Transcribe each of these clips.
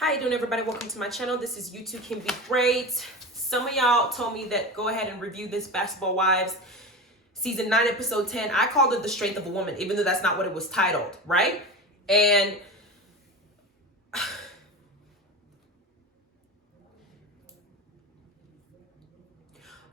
How you doing, everybody? Welcome to my channel. This is You Too Can Be Great. Some of y'all told me that go ahead and review this Basketball Wives season 9 episode 10. I called it The Strength of a Woman, even though that's not what it was titled, right? And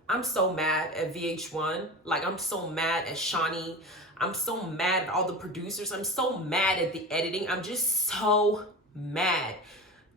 I'm so mad at VH1. Like, I'm so mad at Shawnee. I'm so mad at all the producers. I'm so mad at the editing. I'm just so mad.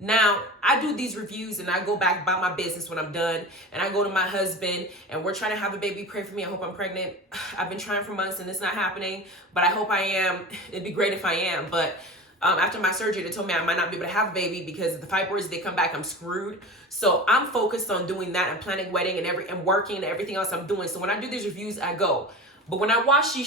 Now, I do these reviews and I go back about my business when I'm done, and I go to my husband and we're trying to have a baby. Pray for me. I hope I'm pregnant. I've been trying for months and it's not happening, but I hope I am. It'd be great if I am. But after my surgery, they told me I might not be able to have a baby because if the fibroids, they come back, I'm screwed. So I'm focused on doing that and planning wedding and working and everything else I'm doing. So when I do these reviews, I go. But when I watch these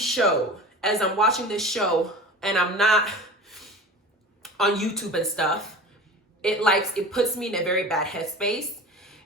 shows, as I'm watching this show and I'm not on YouTube and stuff, it puts me in a very bad headspace,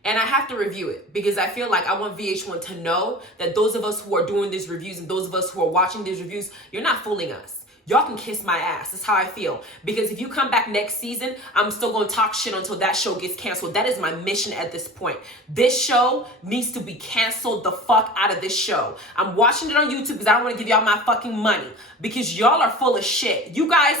and I have to review it because I feel like I want VH1 to know that those of us who are doing these reviews and those of us who are watching these reviews, you're not fooling us. Y'all can kiss my ass. That's how I feel. Because if you come back next season, I'm still going to talk shit until that show gets canceled. That is my mission at this point. This show needs to be canceled the fuck out of this show. I'm watching it on YouTube because I don't want to give y'all my fucking money. Because y'all are full of shit. You guys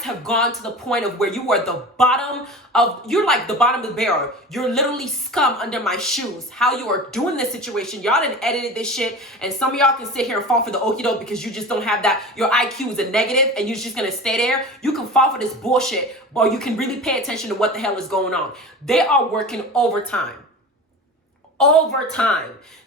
have gone to the point of where you are the bottom of, you're like the bottom of the barrel. You're literally scum under my shoes. How you are doing this situation. Y'all done edited this shit. And some of y'all can sit here and fall for the okie doke because you just don't have that. Your IQ is a negative and you're just going to stay there. You can fall for this bullshit, or you can really pay attention to what the hell is going on. They are working overtime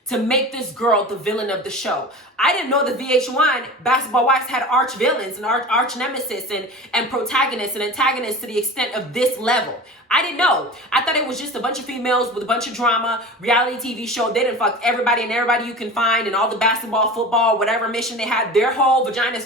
to make this girl the villain of the show. I didn't know the VH1 Basketball Wives had arch villains and arch nemesis and protagonists and antagonists to the extent of this level. I didn't know. I thought it was just a bunch of females with a bunch of drama, reality TV show. They didn't fuck everybody and everybody you can find, and all the basketball, football, whatever mission they had, their whole vaginas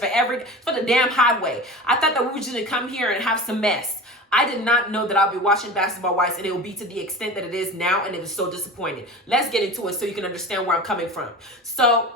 for the damn highway. I thought that we were just gonna come here and have some mess. I did not know that I'll be watching Basketball Wives and it will be to the extent that it is now, and it is so disappointing. Let's get into it so you can understand where I'm coming from. So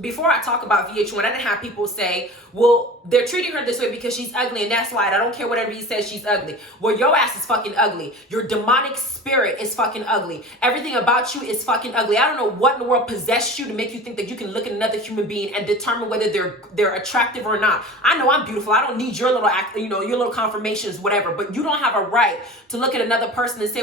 before I talk about VH1, I didn't have people say, well, they're treating her this way because she's ugly and that's why. I don't care what everybody says, she's ugly. Well, your ass is fucking ugly. Your demonic spirit is fucking ugly. Everything about you is fucking ugly. I don't know what in the world possessed you to make you think that you can look at another human being and determine whether they're attractive or not. I know I'm beautiful. I don't need your little your little confirmations, whatever, but you don't have a right to look at another person and say,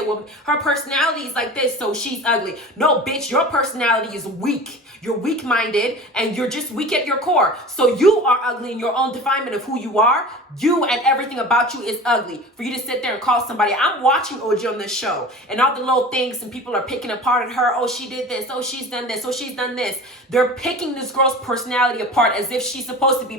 well, her personality is like this, so she's ugly. No, bitch, your personality is weak. You're weak-minded and you're just weak at your core. So you are ugly in your own definement of who you are. You and everything about you is ugly. For you to sit there and call somebody. I'm watching OG on this show and all the little things and people are picking apart at her. Oh, she did this. Oh, she's done this. Oh, she's done this. They're picking this girl's personality apart as if she's supposed to be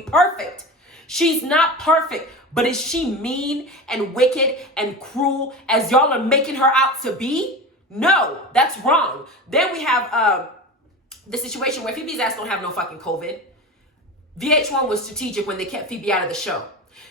perfect. She's not perfect. But is she mean and wicked and cruel as y'all are making her out to be? No, that's wrong. Then we have the situation where Phoebe's ass don't have no fucking COVID. VH1 was strategic when they kept Phoebe out of the show.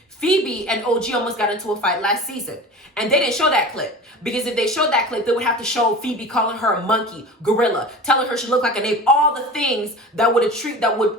Phoebe and OG almost got into a fight last season. And they didn't show that clip. Because if they showed that clip, they would have to show Phoebe calling her a monkey, gorilla, telling her she looked like an ape, all the things that would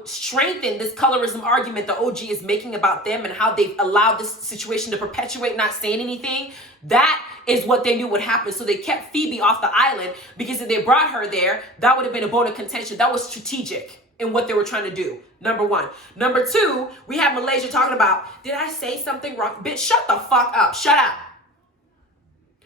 strengthen this colorism argument that OG is making about them and how they've allowed this situation to perpetuate, not saying anything. That is what they knew would happen. So they kept Phoebe off the island because if they brought her there, that would have been a bone of contention. That was strategic in what they were trying to do. Number one. Number two, we have Malaysia talking about, did I say something wrong? Bitch, shut the fuck up. Shut up.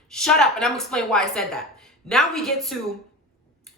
Shut up. And I'm going to explain why I said that. Now we get to,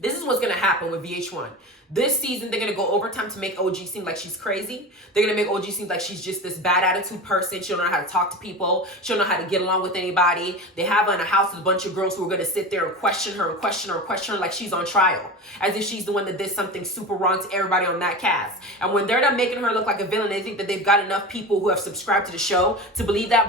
this is what's going to happen with VH1. This season, they're going to go overtime to make OG seem like she's crazy. They're going to make OG seem like she's just this bad attitude person. She don't know how to talk to people. She don't know how to get along with anybody. They have her in a house with a bunch of girls who are going to sit there and question her like she's on trial. As if she's the one that did something super wrong to everybody on that cast. And when they're not making her look like a villain, they think that they've got enough people who have subscribed to the show to believe that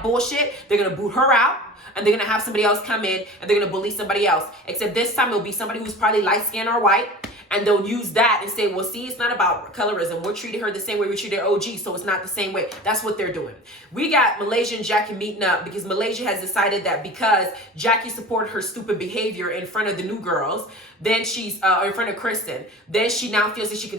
bullshit. They're going to boot her out. And they're going to have somebody else come in and they're going to bully somebody else. Except this time it'll be somebody who's probably light-skinned or white. And they'll use that and say, well, see, it's not about colorism. We're treating her the same way we treated OG, so it's not the same way. That's what they're doing. We got Malaysia and Jackie meeting up because Malaysia has decided that because Jackie supported her stupid behavior in front of the new girls, then she's in front of Kristen, then she now feels that she can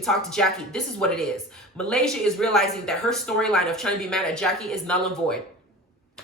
talk to Jackie. This is what it is. Malaysia is realizing that her storyline of trying to be mad at Jackie is null and void.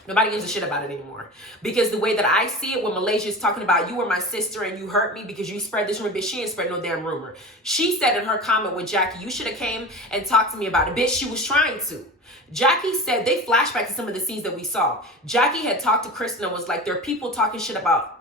Nobody gives a shit about it anymore. Because the way that I see it, when Malaysia is talking about, you were my sister and you hurt me because you spread this rumor, bitch, she didn't spread no damn rumor. She said in her comment with Jackie, you should have came and talked to me about it. Bitch, she was trying to. Jackie said, they flashback to some of the scenes that we saw. Jackie had talked to Kristen and was like, there are people talking shit about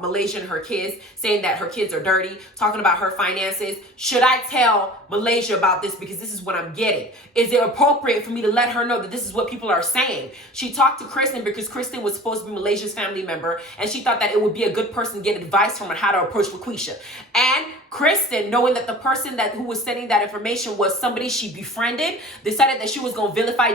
Malaysia and her kids, saying that her kids are dirty, talking about her finances. Should I tell Malaysia about this because this is what I'm getting? Is it appropriate for me to let her know that this is what people are saying? She talked to Kristen because Kristen was supposed to be Malaysia's family member, and she thought that it would be a good person to get advice from on how to approach LaQuisha. And Kristen, knowing that the person who was sending that information was somebody she befriended, decided that she was going to vilify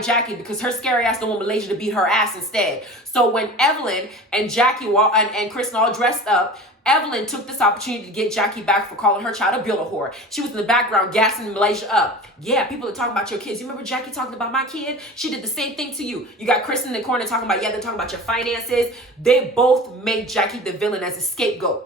Jackie because her scary ass don't want Malaysia to beat her ass instead. So when Evelyn and Jackie and Kristen all dressed up, Evelyn took this opportunity to get Jackie back for calling her child a bill of whore. She was in the background gassing Malaysia up. Yeah, people are talking about your kids. You remember Jackie talking about my kid? She did the same thing to you. You got Kristen in the corner talking about, yeah, they're talking about your finances. They both made Jackie the villain as a scapegoat.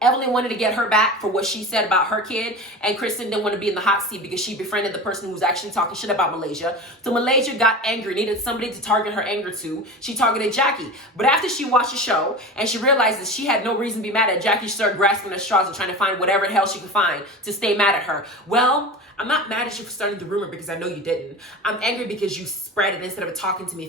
Evelyn wanted to get her back for what she said about her kid, and Kristen didn't want to be in the hot seat because she befriended the person who was actually talking shit about Malaysia. So Malaysia got angry, needed somebody to target her anger to. She targeted Jackie. But after she watched the show and she realized that she had no reason to be mad at Jackie, she started grasping at straws and trying to find whatever the hell she could find to stay mad at her. Well, I'm not mad at you for starting the rumor because I know you didn't. I'm angry because you spread it instead of talking to me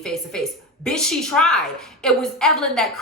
face to face. Bitch, she tried. It was Evelyn that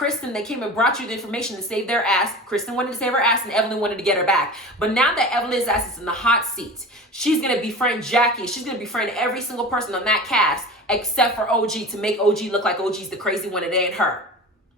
came and brought you the information to save their ass. Kristen wanted to save her ass and Evelyn wanted to get her back. But now that Evelyn's ass is in the hot seat, she's going to befriend Jackie. She's going to befriend every single person on that cast except for OG to make OG look like OG's the crazy one and it ain't her.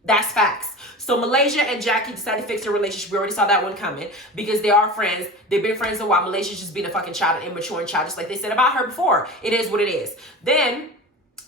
That's facts. So Malaysia and Jackie decided to fix their relationship. We already saw that one coming because they are friends. They've been friends a while. Malaysia's just being a fucking child, an immature and child, just like they said about her before. It is what it is. Then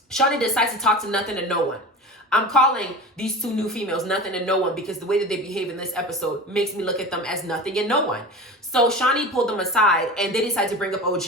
Shawty decides to talk to nothing and no one. I'm calling these two new females nothing and no one because the way that they behave in this episode makes me look at them as nothing and no one. So Shawty pulled them aside and they decided to bring up OG.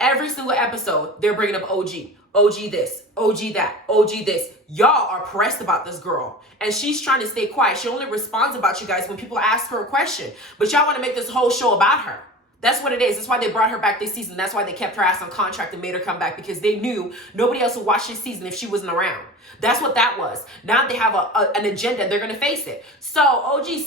Every single episode, they're bringing up OG. OG this, OG that, OG this. Y'all are pressed about this girl. And she's trying to stay quiet. She only responds about you guys when people ask her a question. But y'all want to make this whole show about her. That's what it is. That's why they brought her back this season. That's why they kept her ass on contract and made her come back because they knew nobody else would watch this season if she wasn't around. That's what that was. Now they have an agenda. They're going to face it. So OG's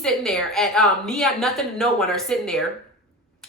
sitting there and Nia, nothing and no one are sitting there.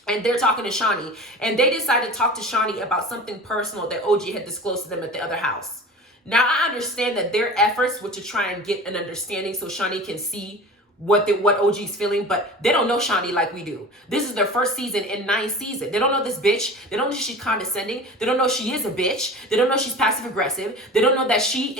And they're talking to Shawty. And they decided to talk to Shawty about something personal that OG had disclosed to them at the other house. Now, I understand that their efforts were to try and get an understanding so Shawty can see what OG's feeling, but they don't know Shawty like we do. This is their first season in 9 seasons. They don't know this bitch. They don't know she's condescending. They don't know she is a bitch. They don't know she's passive aggressive. They don't know that she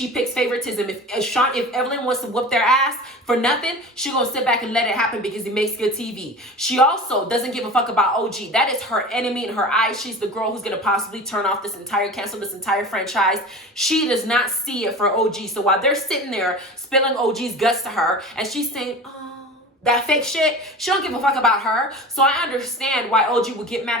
picks favoritism. If Evelyn wants to whoop their ass for nothing, she gonna sit back and let it happen because it makes good TV. She also doesn't give a fuck about OG. That is her enemy in her eyes. She's the girl who's gonna possibly cancel this entire franchise. She does not see it for OG. So while they're sitting there spilling OG's guts to her and she's saying, oh, that fake shit, she don't give a fuck about her. So I understand why OG would get mad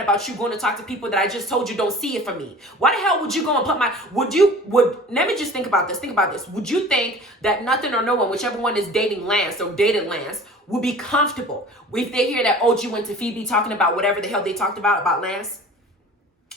about you going to talk to people that I just told you don't see it for me. Why the hell would you go and put let me just think about this. Think about this. Would you think that nothing or no one, whichever one is dating Lance or dated Lance, would be comfortable if they hear that OG went to Phoebe talking about whatever the hell they talked about Lance?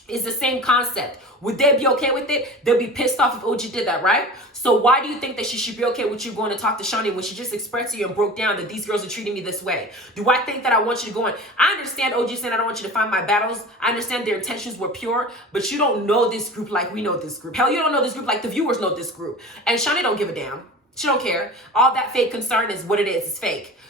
It's the same concept. Would they be okay with it? They'll be pissed off if OG did that, right? So why do you think that she should be okay with you going to talk to Shawty when she just expressed to you and broke down that these girls are treating me this way? Do I think that I want you to go in? I understand OG saying I don't want you to find my battles. I understand their intentions were pure, but you don't know this group like we know this group. Hell, you don't know this group like the viewers know this group. And Shawty don't give a damn. She don't care. All that fake concern is what it is. It's fake.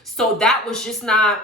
So that was just not...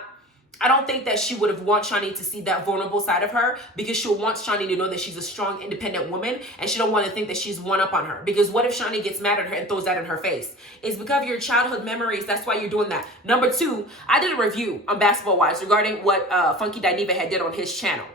I don't think that she would have want Shawty to see that vulnerable side of her because she'll want Shawty to know that she's a strong, independent woman and she don't want to think that she's one up on her. Because what if Shawty gets mad at her and throws that in her face? It's because of your childhood memories. That's why you're doing that. Number 2, I did a review on Basketball Wives regarding what Funky Dineva had did on his channel.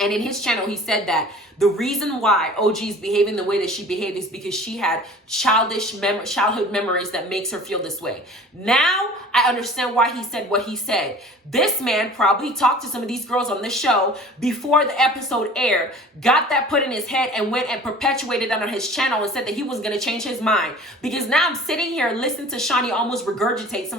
And in his channel, he said that the reason why OG is behaving the way that she behaved is because she had childhood memories that makes her feel this way. Now, I understand why he said what he said. This man probably talked to some of these girls on the show before the episode aired, got that put in his head and went and perpetuated that on his channel and said that he was going to change his mind. Because now I'm sitting here listening to Shawty almost regurgitate some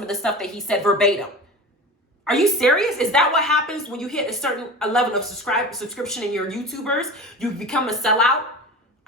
of the stuff that he said verbatim. Are you serious? Is that what happens when you hit a certain level of subscription in your YouTubers? You become a sellout?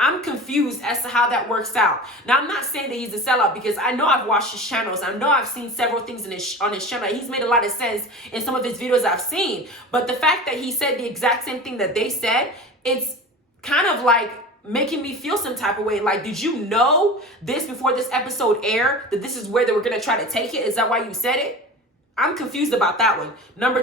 I'm confused as to how that works out. Now, I'm not saying that he's a sellout because I know I've watched his channels. I know I've seen several things on his channel. He's made a lot of sense in some of his videos I've seen. But the fact that he said the exact same thing that they said, it's kind of like making me feel some type of way. Like, did you know this before this episode aired, that this is where they were going to try to take it? Is that why you said it? I'm confused about that one. Number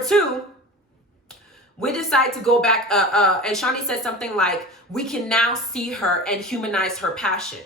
two, we decide to go back, and Shani said something like, we can now see her and humanize her passion.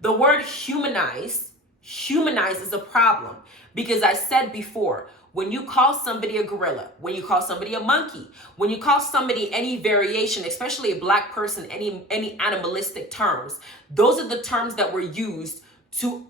The word humanize is a problem because I said before, when you call somebody a gorilla, when you call somebody a monkey, when you call somebody any variation, especially a black person, any animalistic terms, those are the terms that were used to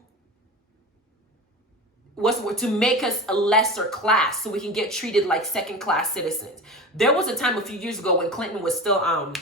make us a lesser class so we can get treated like second-class citizens. There was a time a few years ago when Clinton was still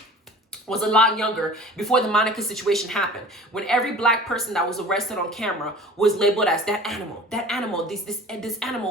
was a lot younger, before the Monica situation happened, when every black person that was arrested on camera was labeled as that animal, this animal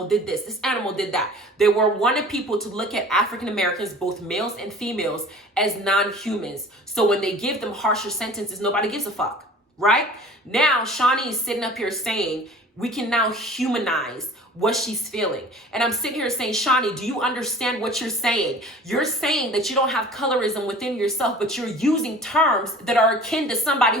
did this animal did that. They were wanted people to look at African Americans, both males and females, as non-humans. So when they give them harsher sentences, nobody gives a fuck, right? Now, Shani is sitting up here saying, we can now humanize what she's feeling. And I'm sitting here saying, Shani, do you understand what you're saying? You're saying that you don't have colorism within yourself, but you're using terms that are akin to somebody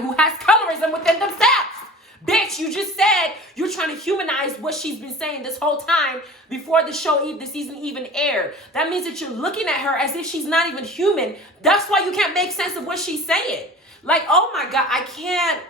who has colorism within themselves. Bitch, you just said you're trying to humanize what she's been saying this whole time before the season even aired. That means that you're looking at her as if she's not even human. That's why you can't make sense of what she's saying. Like, oh my God, I can't.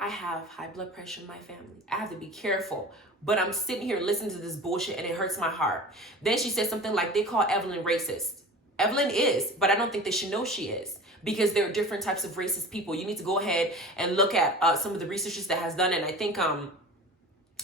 I have high blood pressure in my family. I have to be careful. But I'm sitting here listening to this bullshit and it hurts my heart. Then she said something like, they call Evelyn racist. Evelyn is, but I don't think they should know she is, because there are different types of racist people. You need to go ahead and look at some of the researchers that has done it. And I think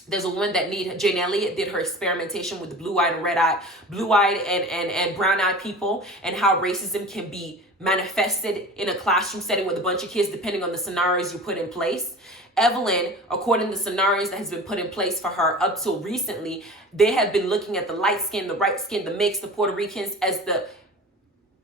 there's a woman that Jane Elliott did her experimentation with the blue-eyed and brown-eyed people, and how racism can be manifested in a classroom setting with a bunch of kids depending on the scenarios you put in place. Evelyn, according to the scenarios that has been put in place for her up till recently, they have been looking at the light skin, the bright skin, the mix, the Puerto Ricans as the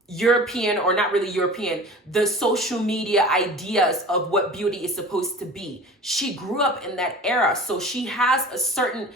European, or not really European, the social media ideas of what beauty is supposed to be. She grew up in that era, so she has a certain,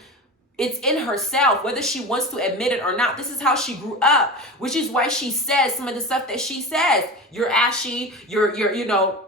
it's in herself, whether she wants to admit it or not. This is how she grew up, which is why she says some of the stuff that she says. You're ashy, you're you know,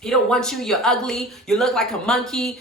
he don't want you, you're ugly, you look like a monkey.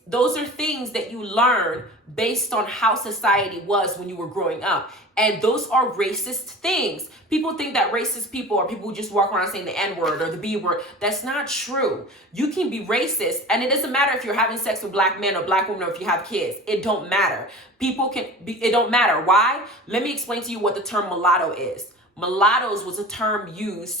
Those are things that you learn based on how society was when you were growing up. And those are racist things. People think that racist people are people who just walk around saying the N-word or the B-word. That's not true. You can be racist, and it doesn't matter if you're having sex with black men or black women or if you have kids. It don't matter. It don't matter. Why? Let me explain to you what the term mulatto is. Mulattoes was a term used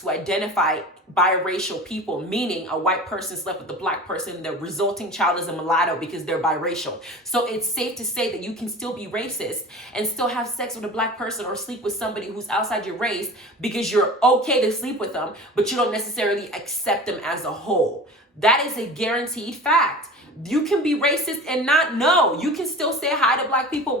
to identify biracial people, meaning a white person slept with a black person. The resulting child is a mulatto because they're biracial. So it's safe to say that you can still be racist and still have sex with a black person or sleep with somebody who's outside your race because you're okay to sleep with them, but you don't necessarily accept them as a whole. That is a guaranteed fact. You can be racist and not know. You can still say hi to black people,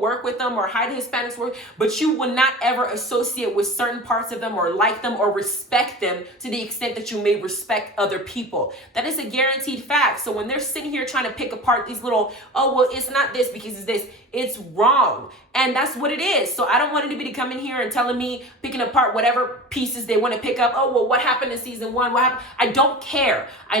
work with them, or hi to Hispanics, but you will not ever associate with certain parts of them or like them or respect them to the extent that you may respect other people. That is a guaranteed fact. So when they're sitting here trying to pick apart these little, oh, well, it's not this because it's this, it's wrong. And that's what it is. So I don't want anybody to come in here and telling me, picking apart whatever pieces they want to pick up. Oh, well, what happened in season 1? What happened? I don't care. I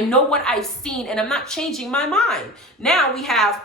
know what I've seen and I'm not changing my mind. Now we have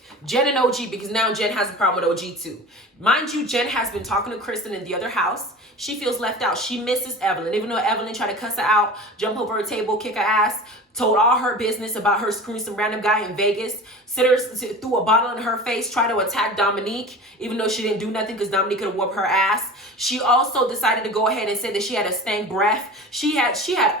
Jen and OG, because now Jen has a problem with OG too. Mind you, Jen has been talking to Kristen in the other house. She feels left out. She misses Evelyn. Even though Evelyn tried to cuss her out, jump over her table, kick her ass, told all her business about her screwing some random guy in Vegas, threw a bottle in her face, tried to attack Dominique, even though she didn't do nothing because Dominique could have whooped her ass. She also decided to go ahead and say that she had a stank breath. She had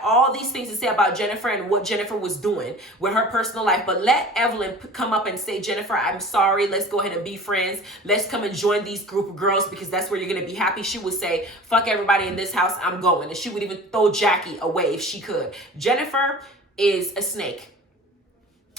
all these things to say about Jennifer and what Jennifer was doing with her personal life. But let Evelyn come up and say, Jennifer, I'm sorry. Let's go ahead and be friends. Let's come and join these group of girls because that's where you're going to be happy. She would say, fuck everybody in this house. I'm going. And she would even throw Jackie away if she could. Jennifer is a snake.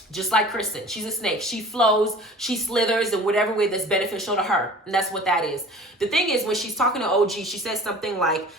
Just like Kristen, she's a snake. She flows, she slithers in whatever way that's beneficial to her. And that's what that is. The thing is, when she's talking to OG, she says something like,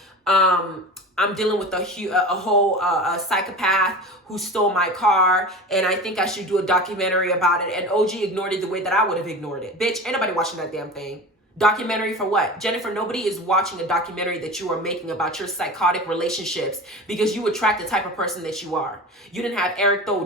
I'm dealing with a whole psychopath who stole my car, and I think I should do a documentary about it. And OG ignored it the way that I would have ignored it. Bitch, ain't nobody watching that damn thing. Documentary for what? Jennifer, nobody is watching a documentary that you are making about your psychotic relationships because you attract the type of person that you are. You didn't have Eric throw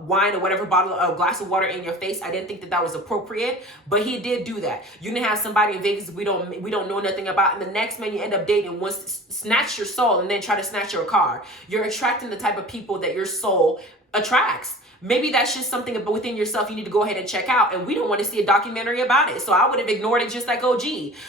wine or whatever glass of water in your face. I didn't think that was appropriate, but he did do that. You didn't have somebody in Vegas we don't know nothing about, and the next man you end up dating wants to snatch your soul and then try to snatch your car. You're attracting the type of people that your soul attracts. Maybe that's just something within yourself you need to go ahead and check out, and we don't want to see a documentary about it. So I would have ignored it just like OG.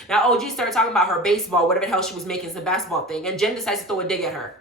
Now OG started talking about her baseball, whatever the hell she was making, some basketball thing, and Jen decides to throw a dig at her.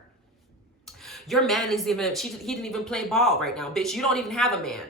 Your man he didn't even play ball right now, bitch. You don't even have a man.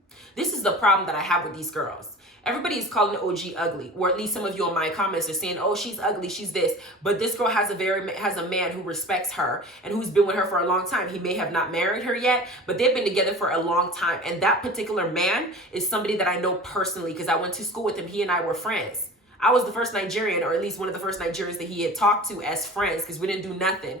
This is the problem that I have with these girls. Everybody is calling OG ugly, or at least some of you on my comments are saying, oh, she's ugly, she's this. But this girl has a man who respects her and who's been with her for a long time. He may have not married her yet, but they've been together for a long time. And that particular man is somebody that I know personally because I went to school with him. He and I were friends. I was the first Nigerian, or at least one of the first Nigerians that he had talked to as friends because we didn't do nothing.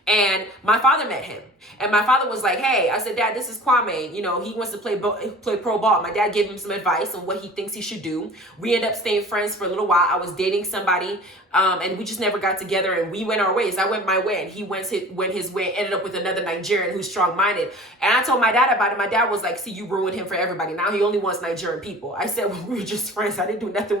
And my father met him. And my father was like, hey, I said, Dad, this is Kwame. You know, he wants to play pro ball. My dad gave him some advice on what he thinks he should do. We ended up staying friends for a little while. I was dating somebody, and we just never got together, and we went our ways. I went my way, and he went his way, ended up with another Nigerian who's strong-minded. And I told my dad about it. My dad was like, see, you ruined him for everybody. Now he only wants Nigerian people. I said, well, we were just friends. I didn't do nothing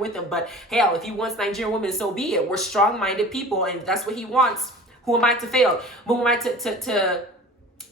with him. But hell, if he wants Nigerian women, so be it. We're strong-minded people, and that's what he wants. Who am I to fail? Who am I to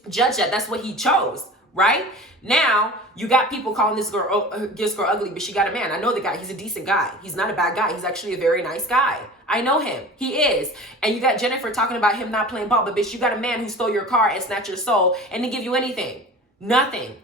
judge that? That's what he chose, right? Now, you got people calling this girl ugly, but she got a man. I know the guy. He's a decent guy. He's not a bad guy. He's actually a very nice guy. I know him. He is. And you got Jennifer talking about him not playing ball, but bitch, you got a man who stole your car and snatched your soul and didn't give you anything. Nothing.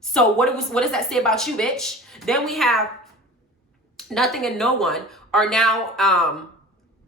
So what does that say about you, bitch? Then we have nothing and no one are now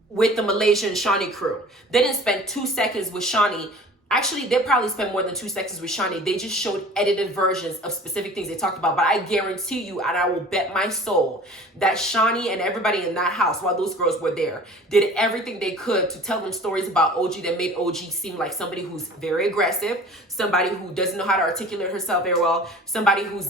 with the Malaysian Shawnee crew. They didn't spend 2 seconds with Shawnee. Actually, they probably spent more than 2 seconds with Shawnee. They just showed edited versions of specific things they talked about. But I guarantee you, and I will bet my soul, that Shawnee and everybody in that house, while those girls were there, did everything they could to tell them stories about OG that made OG seem like somebody who's very aggressive, somebody who doesn't know how to articulate herself very well, somebody who's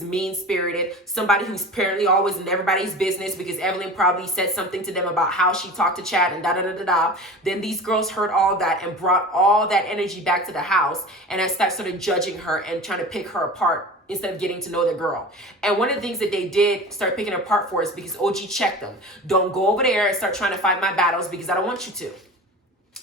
mean-spirited, somebody who's apparently always in everybody's business because Evelyn probably said something to them about how she talked to Chad and da-da-da-da-da. Then these girls heard all that and brought all that energy back to the house, and I started judging her and trying to pick her apart instead of getting to know the girl. And one of the things that they did start picking her apart for is because OG checked them. Don't go over there and start trying to fight my battles because I don't want you to.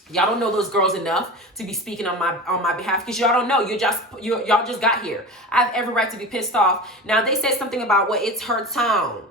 Y'all don't know those girls enough to be speaking on my behalf because y'all don't know. Y'all just got here. I have every right to be pissed off. Now they said something about, well, it's her tone.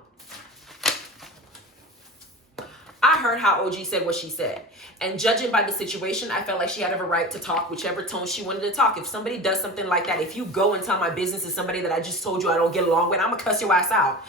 I heard how OG said what she said. And judging by the situation, I felt like she had every right to talk whichever tone she wanted to talk. If somebody does something like that, if you go and tell my business to somebody that I just told you I don't get along with, I'm going to cuss your ass out.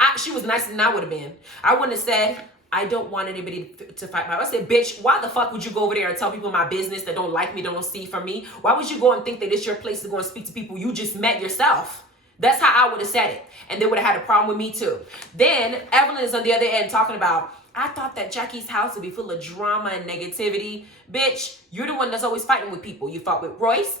She was nicer than I would have been. I wouldn't have said, I don't want anybody to fight my... I said, bitch, why the fuck would you go over there and tell people my business that don't like me, don't see from me? Why would you go and think that it's your place to go and speak to people you just met yourself? That's how I would have said it. And they would have had a problem with me too. Then Evelyn is on the other end talking about, I thought that Jackie's house would be full of drama and negativity. Bitch, you're the one that's always fighting with people. You fought with Royce.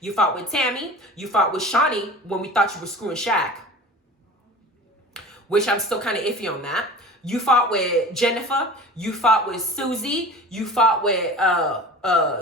You fought with Tammy. You fought with Shawnee when we thought you were screwing Shaq. Which I'm still kind of iffy on that. You fought with Jennifer. You fought with Susie. You fought with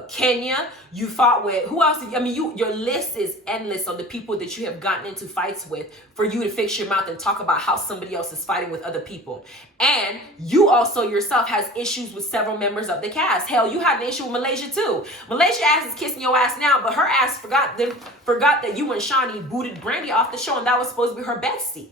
Kenya. You fought with who else? I mean, your list is endless on the people that you have gotten into fights with for you to fix your mouth and talk about how somebody else is fighting with other people. And you also yourself has issues with several members of the cast. Hell, you had an issue with Malaysia too. Malaysia ass is kissing your ass now, but her ass forgot that you and Shawnee booted Brandy off the show, and that was supposed to be her bestie.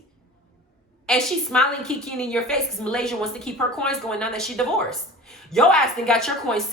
And she's smiling, kikiing in your face because Malaysia wants to keep her coins going now that she divorced. Your ass then got your coins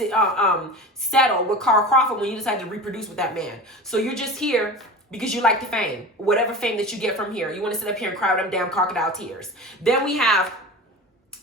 settled with Carl Crawford when you decided to reproduce with that man. So you're just here because you like the fame, whatever fame that you get from here. You want to sit up here and cry them damn crocodile tears. Then we have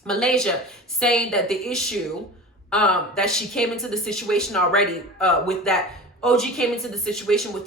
Malaysia saying that the issue that she came into the situation already with that OG came into the situation with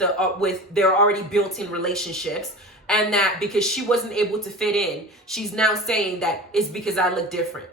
their already built-in relationships. And that because she wasn't able to fit in, she's now saying that it's because I look different.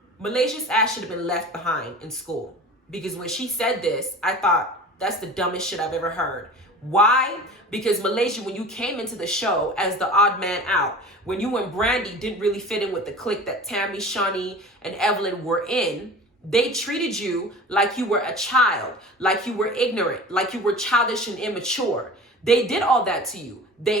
Malaysia's ass should have been left behind in school. Because when she said this, I thought, that's the dumbest shit I've ever heard. Why? Because Malaysia, when you came into the show as the odd man out, when you and Brandy didn't really fit in with the clique that Tammy, Shawnee, and Evelyn were in, they treated you like you were a child, like you were ignorant, like you were childish and immature. They did all that to you. They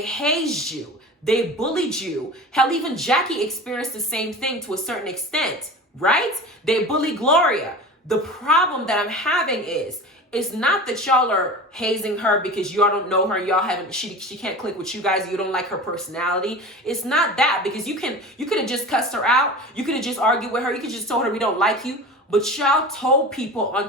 hazed you. They bullied you. Hell, even Jackie experienced the same thing to a certain extent, right? They bullied Gloria. The problem that I'm having is, it's not that y'all are hazing her because y'all don't know her, y'all haven't, she can't click with you guys, you don't like her personality. It's not that, because you could have just cussed her out, you could have just argued with her, you could just told her we don't like you. But y'all told people on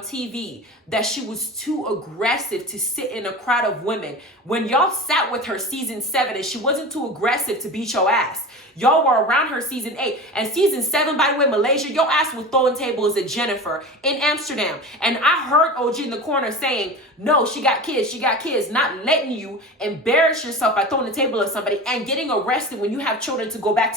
TV that she was too aggressive to sit in a crowd of women. When y'all sat with her season 7 and she wasn't too aggressive to beat your ass. Y'all were around her season 8. And season 7, by the way, Malaysia, your ass was throwing tables at Jennifer in Amsterdam. And I heard OG in the corner saying, no, she got kids, not letting you embarrass yourself by throwing the table at somebody and getting arrested when you have children to go back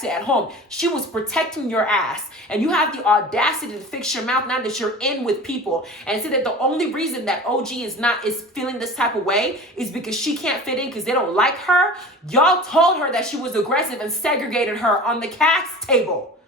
to at home. She was protecting your ass. And you have the audacity to fix your mouth now that you're in with people and say that the only reason that OG is feeling this type of way is because she can't fit in because they don't like her. Y'all told her that she was aggressive and segregated her on the cast table.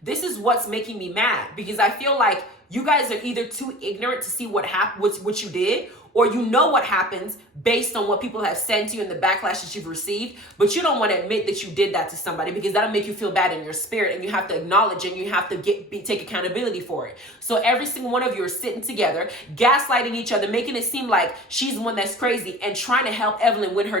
This is what's making me mad, because I feel like you guys are either too ignorant to see what you did, or you know what happens based on what people have said to you and the backlash that you've received, but you don't want to admit that you did that to somebody because that'll make you feel bad in your spirit, and you have to acknowledge it and you have to take accountability for it. So every single one of you are sitting together, gaslighting each other, making it seem like she's the one that's crazy and trying to help Evelyn win her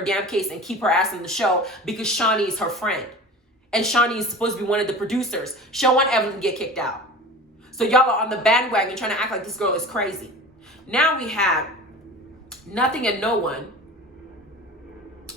damn case and keep her ass in the show because Shawnee is her friend. And Shawnee is supposed to be one of the producers. She don't want Evelyn to get kicked out. So y'all are on the bandwagon trying to act like this girl is crazy. Now we have Nothing and No One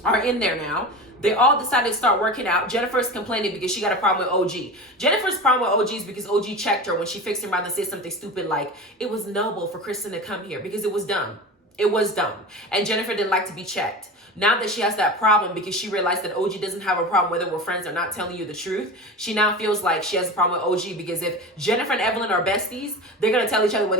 are in there now. They all decided to start working out. Jennifer's complaining because she got a problem with OG. Jennifer's problem with OG is because OG checked her when she fixed him around and said something stupid like, it was noble for Kristen to come here, because it was dumb. It was dumb. And Jennifer didn't like to be checked. Now that she has that problem because she realized that OG doesn't have a problem whether we're friends or not telling you the truth, she now feels like she has a problem with OG, because if Jennifer and Evelyn are besties, they're going to tell each other what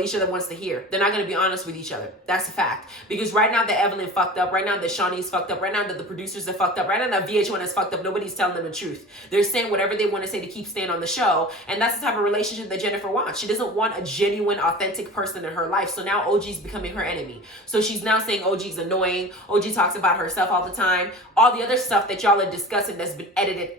each other wants to hear. They're not going to be honest with each other. That's a fact. Because right now that Evelyn fucked up, right now that Shawnee's fucked up, right now that the producers are fucked up, right now that VH1 is fucked up, nobody's telling them the truth. They're saying whatever they want to say to keep staying on the show, and that's the type of relationship that Jennifer wants. She doesn't want a genuine, authentic person in her life, so now OG's becoming her enemy. So she's now saying OG's annoying, OG talks about herself all the time. All the other stuff that y'all are discussing that's been edited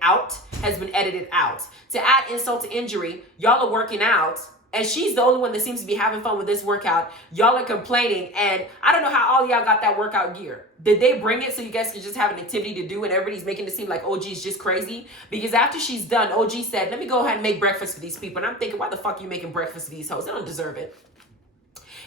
out has been edited out. To add insult to injury, y'all are working out, and she's the only one that seems to be having fun with this workout. Y'all are complaining, and I don't know how all y'all got that workout gear. Did they bring it so you guys could just have an activity to do and everybody's making it seem like OG's just crazy? Because after she's done, OG said, let me go ahead and make breakfast for these people. And I'm thinking, why the fuck are you making breakfast for these hoes? They don't deserve it.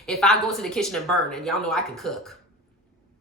If I go to the kitchen and burn, and y'all know I can cook,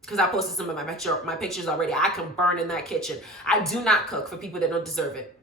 because I posted some of my pictures already. I can burn in that kitchen. I do not cook for people that don't deserve it.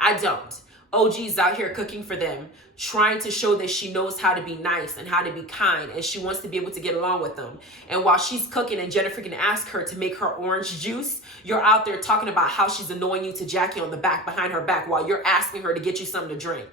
I don't. OG's out here cooking for them, trying to show that she knows how to be nice and how to be kind, and she wants to be able to get along with them. And while she's cooking and Jennifer can ask her to make her orange juice, you're out there talking about how she's annoying you to Jackie on the back, behind her back, while you're asking her to get you something to drink.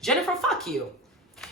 Jennifer, fuck you.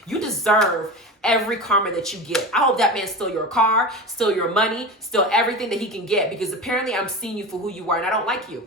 You deserve every karma that you get. I hope that man steal your car, steal your money, steal everything that he can get, because apparently I'm seeing you for who you are, and I don't like you.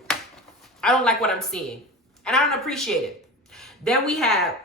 I don't like what I'm seeing, and I don't appreciate it. Then we have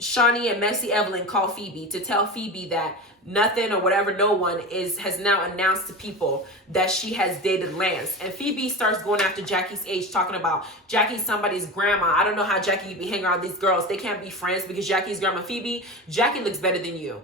Shawnee and Messy Evelyn call Phoebe to tell Phoebe that Nothing or whatever No One has now announced to people that she has dated Lance. And Phoebe starts going after Jackie's age, talking about Jackie's somebody's grandma. I don't know how Jackie could be hanging around these girls. They can't be friends because Jackie's grandma. Phoebe, Jackie looks better than you.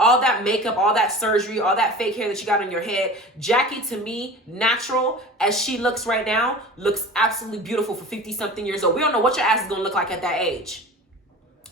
All that makeup, all that surgery, all that fake hair that you got on your head. Jackie, to me, natural as she looks right now, looks absolutely beautiful for 50-something years old. We don't know what your ass is going to look like at that age.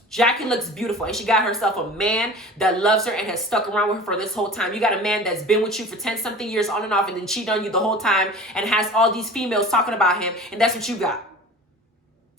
Jackie looks beautiful, and she got herself a man that loves her and has stuck around with her for this whole time. You got a man that's been with you for 10-something years on and off and then cheated on you the whole time and has all these females talking about him, and that's what you got.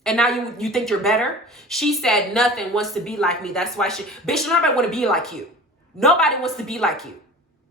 And now you think you're better? She said Nothing wants to be like me. That's why bitch, nobody want to be like you. Nobody wants to be like you.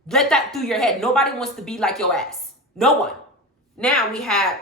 Let that through your head. Nobody wants to be like your ass. No one. Now we have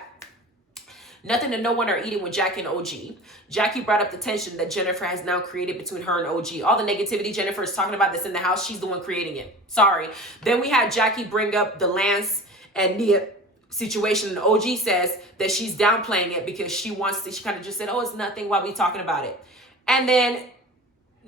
Nothing to No One are eating with Jackie and OG. Jackie brought up the tension that Jennifer has now created between her and OG. All the negativity Jennifer is talking about that's in the house, she's the one creating it. Sorry. Then we had Jackie bring up the Lance and Nia situation, and OG says that she's downplaying it because she wants to, she kind of just said, oh, it's nothing, why we talking about it? And then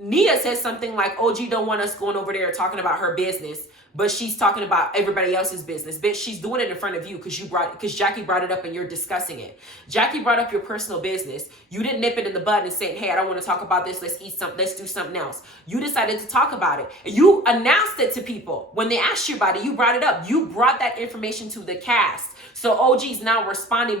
Nia says something like, OG don't want us going over there talking about her business, but she's talking about everybody else's business. Bitch, she's doing it in front of you because Jackie brought it up and you're discussing it. Jackie brought up your personal business. You didn't nip it in the bud and say, hey, I don't want to talk about this. Let's eat something. Let's do something else. You decided to talk about it. You announced it to people. When they asked you about it, you brought it up. You brought that information to the cast. So OG's now responding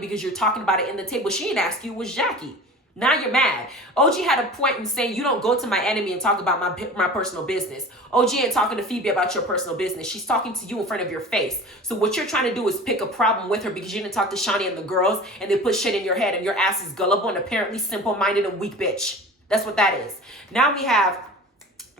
because you're talking about it in the table. She didn't ask you, it was Jackie. Now you're mad. OG had a point in saying, you don't go to my enemy and talk about my personal business. OG ain't talking to Phoebe about your personal business. She's talking to you in front of your face. So what you're trying to do is pick a problem with her because you didn't talk to Shani and the girls and they put shit in your head and your ass is gullible and apparently simple-minded and weak bitch. That's what that is. Now we have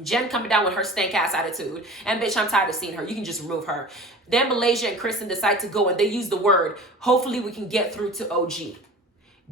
Jen coming down with her stank ass attitude. And bitch, I'm tired of seeing her. You can just remove her. Then Malaysia and Kristen decide to go and they use the word, hopefully we can get through to OG.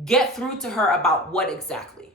Get through to her about what exactly?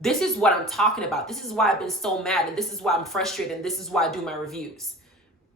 This is what I'm talking about. This is why I've been so mad, and this is why I'm frustrated, and this is why I do my reviews.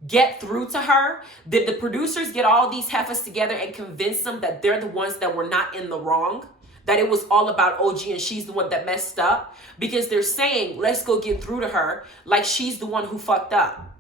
Get through to her? Did the producers get all these heifers together and convince them that they're the ones that were not in the wrong? That it was all about OG and she's the one that messed up? Because they're saying, let's go get through to her like she's the one who fucked up.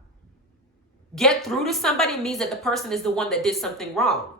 Get through to somebody means that the person is the one that did something wrong.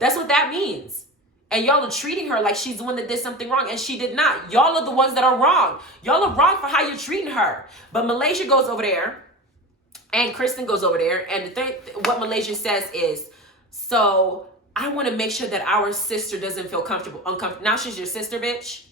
That's what that means. And y'all are treating her like she's the one that did something wrong, and she did not. Y'all are the ones that are wrong. Y'all are wrong for how you're treating her. But Malaysia goes over there, and Kristen goes over there, and what Malaysia says is, so I want to make sure that our sister doesn't feel uncomfortable. Now she's your sister, bitch?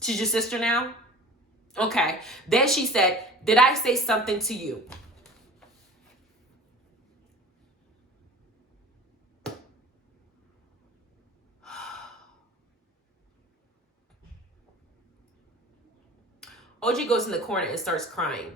She's your sister now? Okay. Then she said, did I say something to you? OG goes in the corner and starts crying.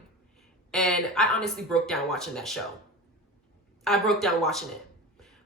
And I honestly broke down watching that show. I broke down watching it.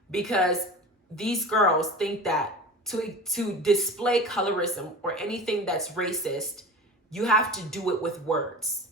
Because these girls think that to display colorism or anything that's racist, you have to do it with words.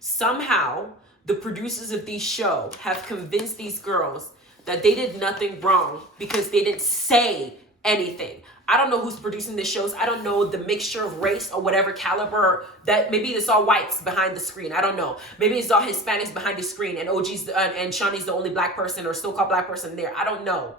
Somehow, the producers of these shows have convinced these girls that they did nothing wrong because they didn't say anything. I don't know who's producing the shows. I don't know the mixture of race or whatever caliber that maybe it's all whites behind the screen. I don't know. Maybe it's all Hispanics behind the screen and OG's and Shawnee's the only black person or so-called black person there. I don't know.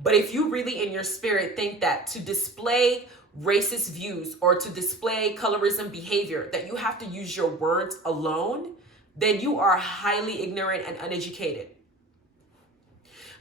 But if you really in your spirit think that to display racist views or to display colorism behavior, that you have to use your words alone, then you are highly ignorant and uneducated.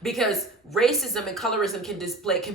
Because racism and colorism can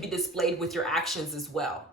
be displayed with your actions as well.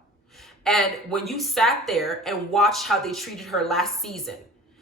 And when you sat there and watched how they treated her last season,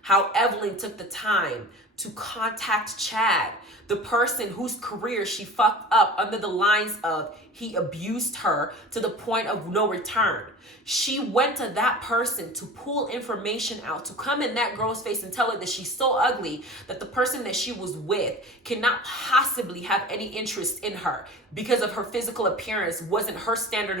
how Evelyn took the time to contact Chad, the person whose career she fucked up under the lines of he abused her to the point of no return. She went to that person to pull information out, to come in that girl's face and tell her that she's so ugly that the person that she was with cannot possibly have any interest in her because of her physical appearance wasn't her standard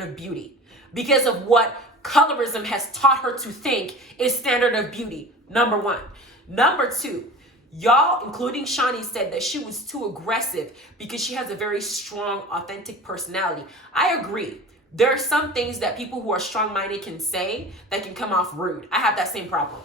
of beauty. Because of what colorism has taught her to think is standard of beauty, number one. Number two, y'all, including Shani, said that she was too aggressive because she has a very strong, authentic personality. I agree. There are some things that people who are strong-minded can say that can come off rude. I have that same problem.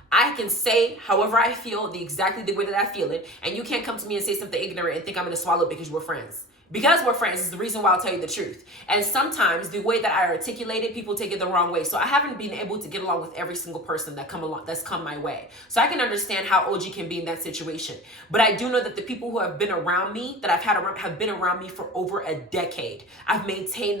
I can say however I feel, exactly the way that I feel it, and you can't come to me and say something ignorant and think I'm going to swallow it because we're friends. Because we're friends is the reason why I'll tell you the truth. And sometimes the way that I articulate it, people take it the wrong way. So I haven't been able to get along with every single person that's come my way. So I can understand how OG can be in that situation. But I do know that the people who have been around me, that I've had around, have been around me for over a decade. I've maintained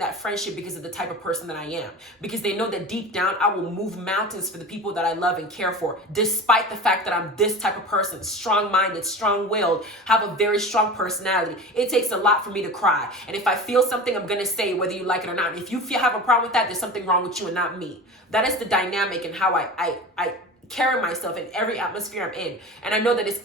that friendship because of the type of person that I am. Because they know that deep down, I will move mountains for the people that I love and care for, despite the fact that I'm this type of person, strong-minded, strong-willed, have a very strong personality. It takes a lot for me to cry. And if I feel something, I'm going to say whether you like it or not. If you have a problem with that, there's something wrong with you and not me. That is the dynamic and how I carry myself in every atmosphere I'm in. And I know that it's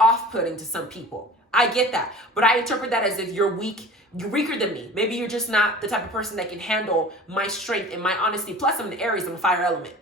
off-putting to some people. I get that. But I interpret that as if you're weak. You're weaker than me. Maybe you're just not the type of person that can handle my strength and my honesty. Plus, I'm the Aries, I'm a fire element.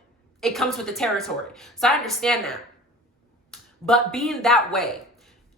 It comes with the territory. So I understand that. But being that way,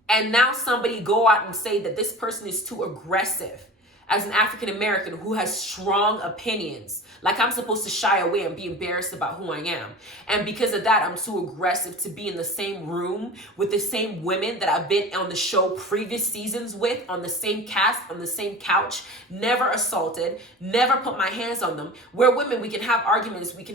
and now somebody go out and say that this person is too aggressive as an African American who has strong opinions, like I'm supposed to shy away and be embarrassed about who I am. And because of that, I'm too aggressive to be in the same room with the same women that I've been on the show previous seasons with, on the same cast, on the same couch, never assaulted, never put my hands on them. We're women, we can have arguments, we can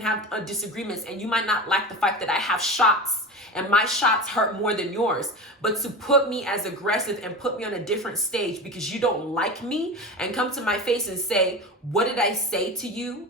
have disagreements, and you might not like the fact that I have shots and my shots hurt more than yours. But to put me as aggressive and put me on a different stage because you don't like me and come to my face and say, what did I say to you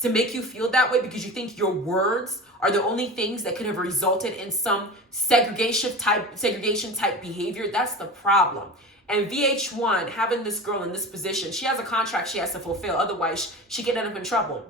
to make you feel that way? Because you think your words are the only things that could have resulted in some segregation type behavior. That's the problem. And VH1, having this girl in this position, she has a contract she has to fulfill. Otherwise, she can end up in trouble.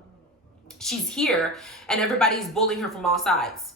She's here and everybody's bullying her from all sides.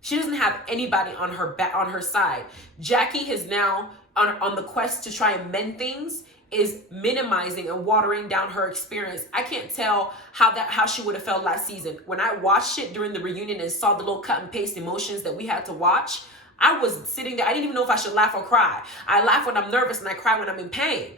She doesn't have anybody on her side. Jackie is now on the quest to try and mend things, is minimizing and watering down her experience. I can't tell how she would have felt last season. When I watched it during the reunion and saw the little cut and paste emotions that we had to watch, I was sitting there. I didn't even know if I should laugh or cry. I laugh when I'm nervous and I cry when I'm in pain.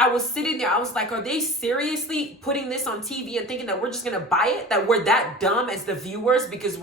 I was sitting there, I was like, are they seriously putting this on TV and thinking that we're just gonna buy it? That we're that dumb as the viewers because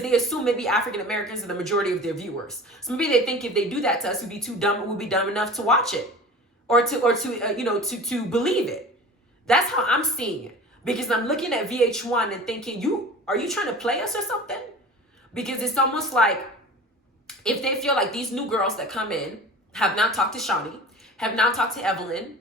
they assume maybe African Americans are the majority of their viewers. So maybe they think if they do that to us, we'd be too dumb, we'd be dumb enough to watch it or to believe it. That's how I'm seeing it. Because I'm looking at VH1 and thinking, are you trying to play us or something? Because it's almost like if they feel like these new girls that come in have now talked to Shawnee, have now talked to Evelyn,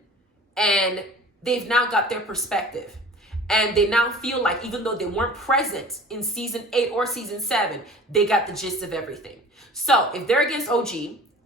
and they've now got their perspective. And they now feel like even though they weren't present in season 8 or season 7, they got the gist of everything. So if they're against OG,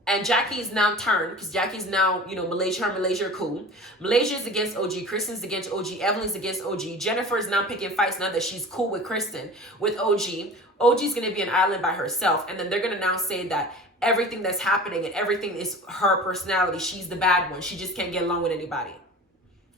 and Jackie is now turned, because Jackie's now, Malaysia are cool. Malaysia is against OG, Kristen's against OG, Evelyn's against OG. Jennifer is now picking fights now that she's cool with Kristen, with OG. OG's going to be an island by herself. And then they're going to now say that everything that's happening and everything is her personality. She's the bad one. She just can't get along with anybody.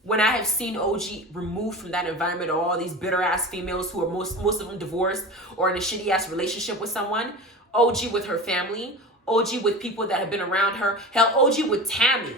When I have seen OG removed from that environment, or all these bitter ass females who are most of them divorced or in a shitty ass relationship with someone, OG with her family, OG with people that have been around her, hell, OG with Tammy.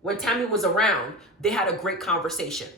When Tammy was around, they had a great conversation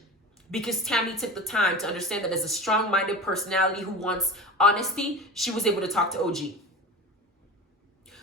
because Tammy took the time to understand that as a strong-minded personality who wants honesty, she was able to talk to OG.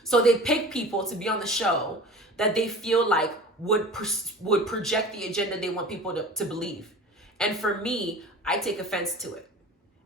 So they pick people to be on the show that they feel like would project the agenda they want people to believe. And for me, I take offense to it.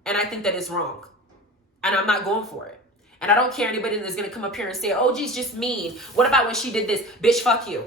And I think that is wrong. And I'm not going for it. And I don't care anybody that's going to come up here and say, oh, she's just mean. What about when she did this? Bitch, fuck you.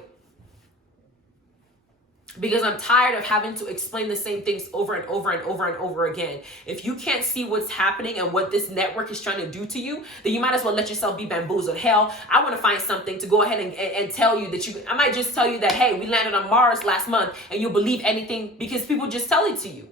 Because I'm tired of having to explain the same things over and over and over and over again. If you can't see what's happening and what this network is trying to do to you, then you might as well let yourself be bamboozled. Hell, I want to find something to go ahead and tell you that I might just tell you that, hey, we landed on Mars last month, and you'll believe anything because people just tell it to you.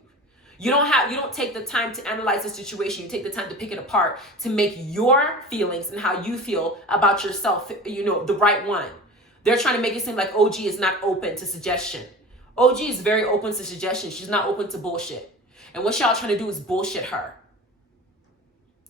You don't take the time to analyze the situation. You take the time to pick it apart to make your feelings and how you feel about yourself, the right one. They're trying to make it seem like OG is not open to suggestion. OG is very open to suggestions. She's not open to bullshit. And what y'all trying to do is bullshit her.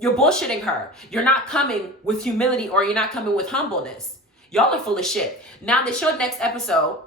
You're bullshitting her. You're not coming with humility, or you're not coming with humbleness. Y'all are full of shit. Now they showed next episode,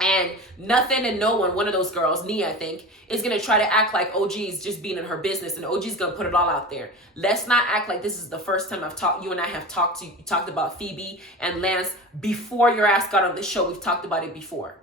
and nothing and no one, one of those girls, Nia, I think, is going to try to act like OG is just being in her business, and OG's going to put it all out there. Let's not act like this is the first time you and I have talked about Phoebe and Lance before your ass got on this show. We've talked about it before.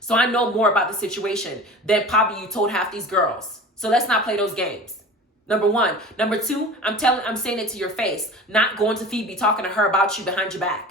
So I know more about the situation than probably you told half these girls. So let's not play those games. Number one. Number two, I'm saying it to your face, not going to Phoebe, talking to her about you behind your back.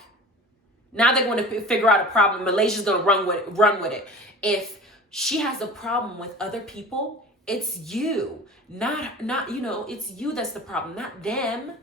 Now they're going to figure out a problem. Malaysia's going to run with it. If she has a problem with other people, it's you. Not it's you that's the problem, not them.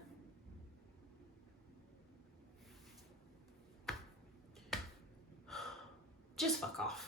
Just fuck off.